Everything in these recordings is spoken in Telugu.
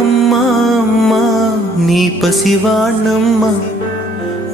అమ్మా అమ్మా నీ పసివాణ్ణమ్మా,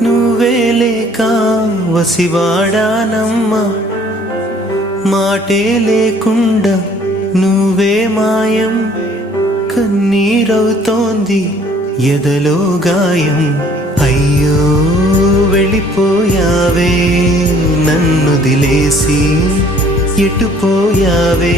నువ్వే లేక వసివాడానమ్మా. మాటే లేకుండా నువ్వే మాయం, కన్నీరవుతోంది ఎదలో గాయం. అయ్యో వెళ్ళిపోయావే నన్ను దిలేసి, ఎటుపోయావే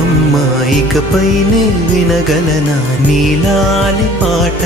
అమ్మా. ఇకపైనే వినగలనా నీలాలి పాట,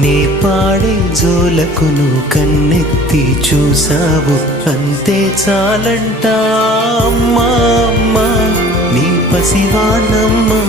నే పాడే జోలకు నువ్వు కన్నెత్తి చూసావు, అంతే చాలంట. అమ్మా అమ్మా నీ పసివానమ్మా,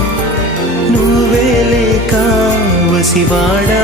నువ్వే లేక వసివాడా